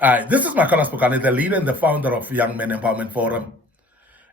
This is Micornus Phokane, the leader and the founder of Young Men Empowerment Forum.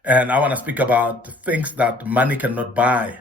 And I want to speak about things that money cannot buy.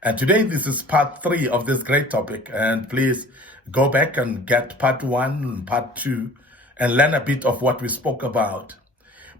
And today, this is part 3 of this great topic. And please go back and get part 1 and part 2 and learn a bit of what we spoke about.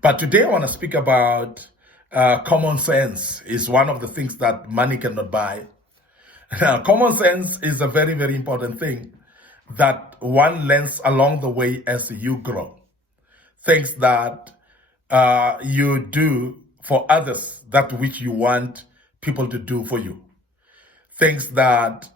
But today, I want to speak about common sense is one of the things that money cannot buy. Now, common sense is a very, very important thing that one learns along the way as you grow. Things that you do for others, that which you want people to do for you. Things that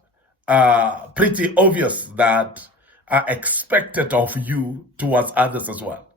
are pretty obvious that are expected of you towards others as well.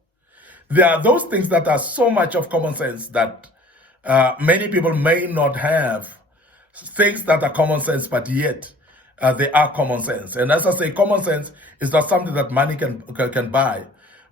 There are those things that are so much of common sense that many people may not have. Things that are common sense, but yet they are common sense. And as I say, common sense is not something that money can buy.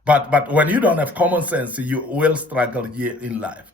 But when you don't have common sense, you will struggle here in life.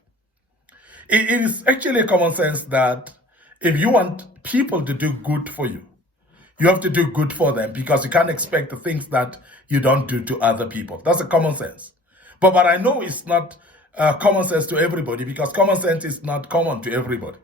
It is actually a common sense that if you want people to do good for you, you have to do good for them, because you can't expect the things that you don't do to other people. That's a common sense. But I know it's not common sense to everybody, because common sense is not common to everybody.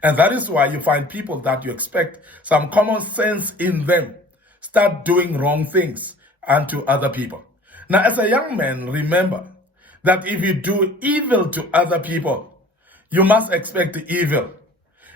And that is why you find people that you expect some common sense in them start doing wrong things unto other people. Now, as a young man, remember that if you do evil to other people, you must expect evil.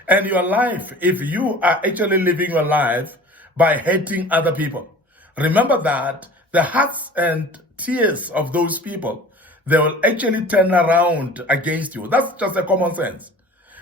And your life, if you are actually living your life by hating other people, remember that the hearts and tears of those people, they will actually turn around against you. That's just a common sense.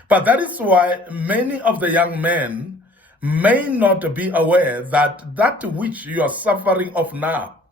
But that is why many of the young men may not be aware that that which you are suffering of now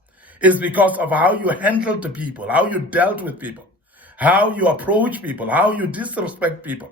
is because of how you handled the people, how you dealt with people, how you approach people, how you disrespect people.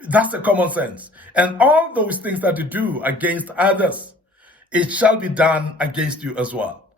That's the common sense. And all those things that you do against others, it shall be done against you as well.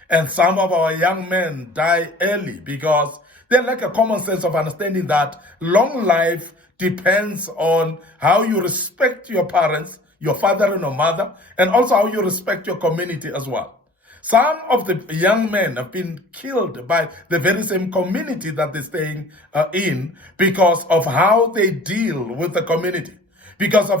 And some of our young men die early because they lack a common sense of understanding that long life depends on how you respect your parents, your father and your mother, and also how you respect your community as well. Some of the young men have been killed by the very same community that they're staying in because of how they deal with the community, because of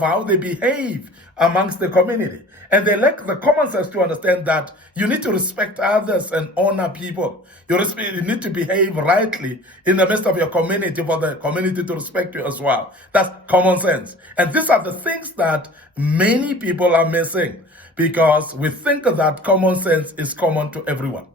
how they behave amongst the community. And they lack the common sense to understand that you need to respect others and honor people. You need to behave rightly in the midst of your community for the community to respect you as well. That's common sense. And these are the things that many people are missing because we think that common sense is common to everyone.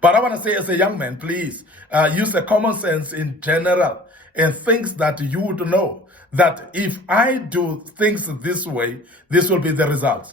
But I want to say, as a young man, please use the common sense in general and things that you would know that if I do things this way, this will be the results.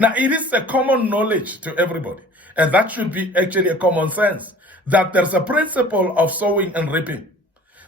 Now, it is a common knowledge to everybody, and that should be actually a common sense, that there's a principle of sowing and reaping,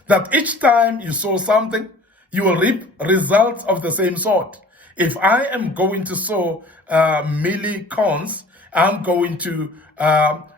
that each time you sow something, you will reap results of the same sort. If I am going to sow milli corns, I'm going to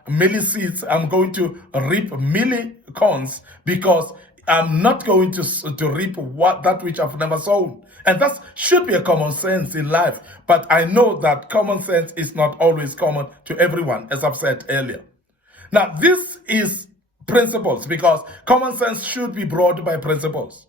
milli seeds, I'm going to reap milli corns, because I'm not going to reap that which I've never sown. And that should be a common sense in life. But I know that common sense is not always common to everyone, as I've said earlier. Now, this is principles, because common sense should be brought by principles.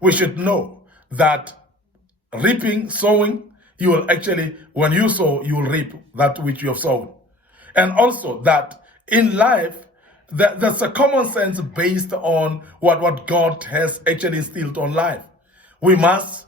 We should know that reaping, sowing, you will actually, when you sow, you will reap that which you have sown. And also that in life, there's a common sense based on what God has actually instilled on life. We must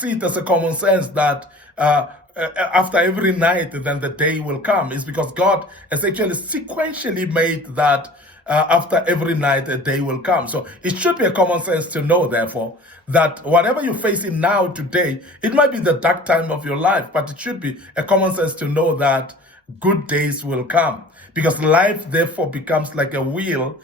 see it as a common sense that after every night, then the day will come. It's because God has actually sequentially made that after every night, a day will come. So it should be a common sense to know, therefore, that whatever you're facing now, today, it might be the dark time of your life, but it should be a common sense to know that good days will come. Because life, therefore, becomes like a wheel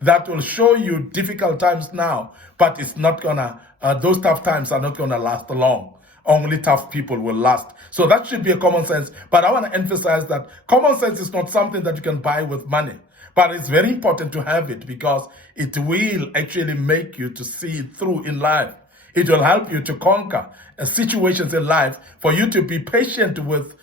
that will show you difficult times now, but it's not gonna, those tough times are not gonna last long. Only tough people will last. So that should be a common sense. But I want to emphasize that common sense is not something that you can buy with money. But it's very important to have it, because it will actually make you to see it through in life. It will help you to conquer situations in life, for you to be patient with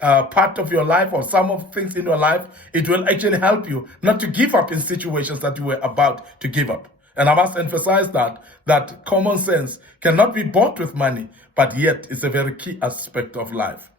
part of your life or some of things in your life, it will actually help you not to give up in situations that you were about to give up. And I must emphasize that common sense cannot be bought with money, but yet it's a very key aspect of life.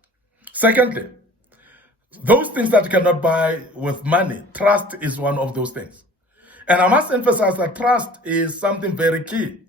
Secondly, those things that you cannot buy with money, trust is one of those things. And I must emphasize that trust is something very key,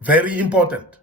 very important.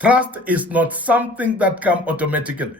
Trust is not something that comes automatically.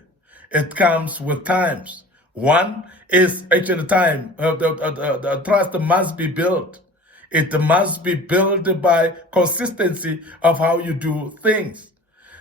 It comes with times. One is actually time. The trust must be built. It must be built by consistency of how you do things.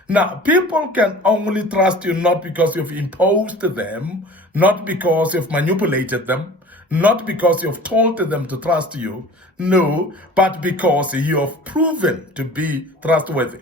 Now, people can only trust you not because you've imposed them, not because you've manipulated them, not because you've told them to trust you, no, but because you have proven to be trustworthy.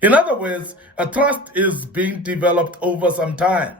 In other words, a trust is being developed over some time.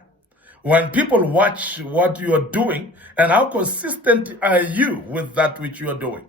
When people watch what you are doing and how consistent are you with that which you are doing.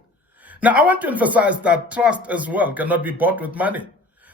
Now, I want to emphasize that trust as well cannot be bought with money.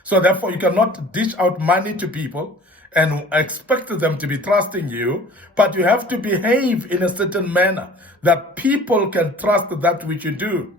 So therefore, you cannot dish out money to people and expect them to be trusting you, but you have to behave in a certain manner that people can trust that which you do.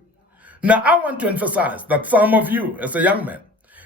Now, I want to emphasize that some of you, as a young man,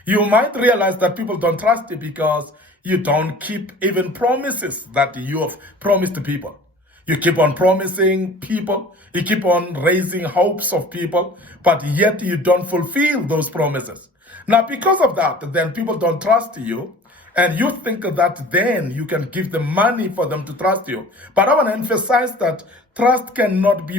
you might realize that people don't trust you because you don't keep even promises that you have promised to people. You keep on promising people, you keep on raising hopes of people, but yet you don't fulfill those promises. Now, because of that, then people don't trust you, and you think that then you can give them money for them to trust you. But I want to emphasize that trust cannot be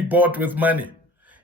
bought with money.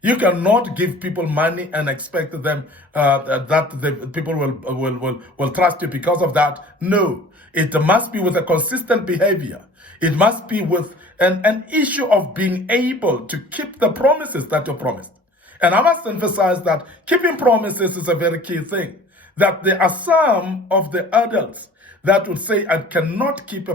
You cannot give people money and expect them that the people will trust you because of that. No, it must be with a consistent behavior. It must be with an issue of being able to keep the promises that you promised. And I must emphasize that keeping promises is a very key thing. That there are some of the adults that would say, I cannot keep a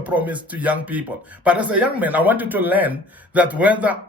promise to young people. But as a young man, I want you to learn that whether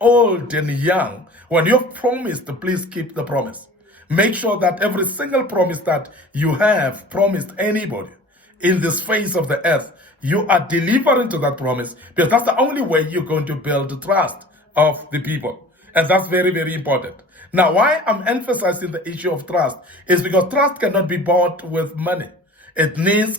old and young, when you've promised, please keep the promise. Make sure that every single promise that you have promised anybody in this face of the earth, you are delivering to that promise, because that's the only way you're going to build the trust of the people. And that's very, very important. Now, why I'm emphasizing the issue of trust is because trust cannot be bought with money. It needs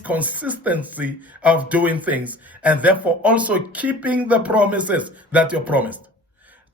consistency of doing things and therefore also keeping the promises that you promised.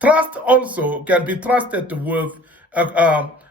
Trust also can be trusted with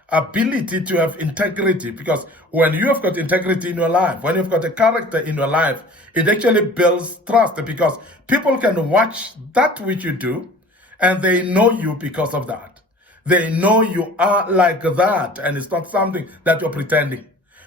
ability to have integrity, because when you have got integrity in your life, when you've got a character in your life, it actually builds trust, because people can watch that which you do and they know you because of that. They know you are like that, and it's not something that you're pretending.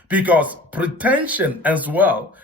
Because pretension as well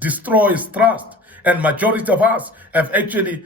destroys trust. And majority of us have actually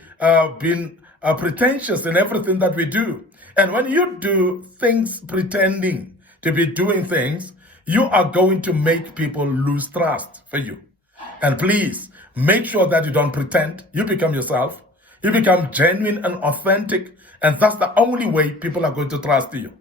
been pretentious in everything that we do. And when you do things pretending to be doing things, you are going to make people lose trust for you. And please, make sure that you don't pretend. You become yourself. You become genuine and authentic. And that's the only way people are going to trust you.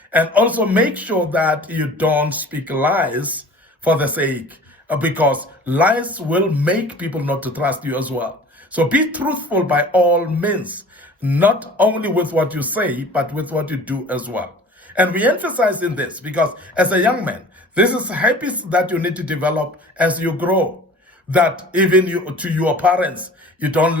And also make sure that you don't speak lies for the sake, because lies will make people not to trust you as well. So be truthful by all means, not only with what you say, but with what you do as well. And we emphasize in this because as a young man, this is habits that you need to develop as you grow. That even to your parents, you don't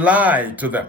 lie to them.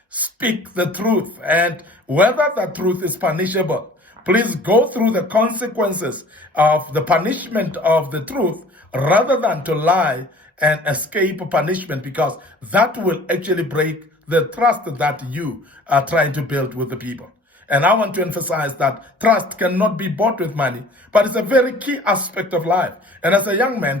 Speak the truth, and whether that truth is punishable, please go through the consequences of the punishment of the truth rather than to lie and escape punishment, because that will actually break the trust that you are trying to build with the people. And I want to emphasize that trust cannot be bought with money, but it's a very key aspect of life. And as a young man,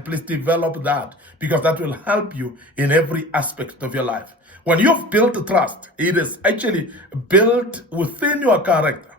please develop that, because that will help you in every aspect of your life. When you've built trust, it is actually built within your character.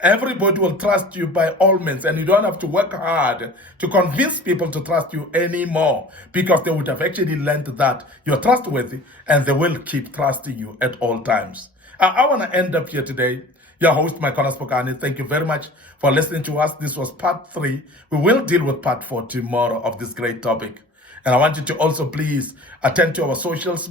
Everybody will trust you by all means, and you don't have to work hard to convince people to trust you anymore, because they would have actually learned that you're trustworthy and they will keep trusting you at all times. I want to end up here today. Your host, Micornus Phokane. Thank you very much for listening to us. This was part 3. We will deal with part 4 tomorrow of this great topic. And I want you to also please attend to our socials.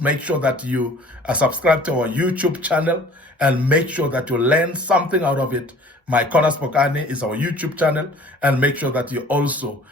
Make sure that you subscribe to our YouTube channel and make sure that you learn something out of it. Micornus Phokane is our YouTube channel, and make sure that you also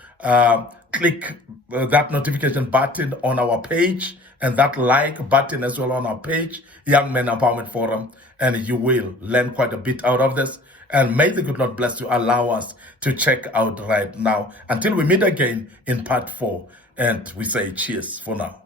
click that notification button on our page and that like button as well on our page, Young Men Empowerment Forum, and you will learn quite a bit out of this. And may the good Lord bless you. Allow us to check out right now until we meet again in part 4. And we say cheers for now.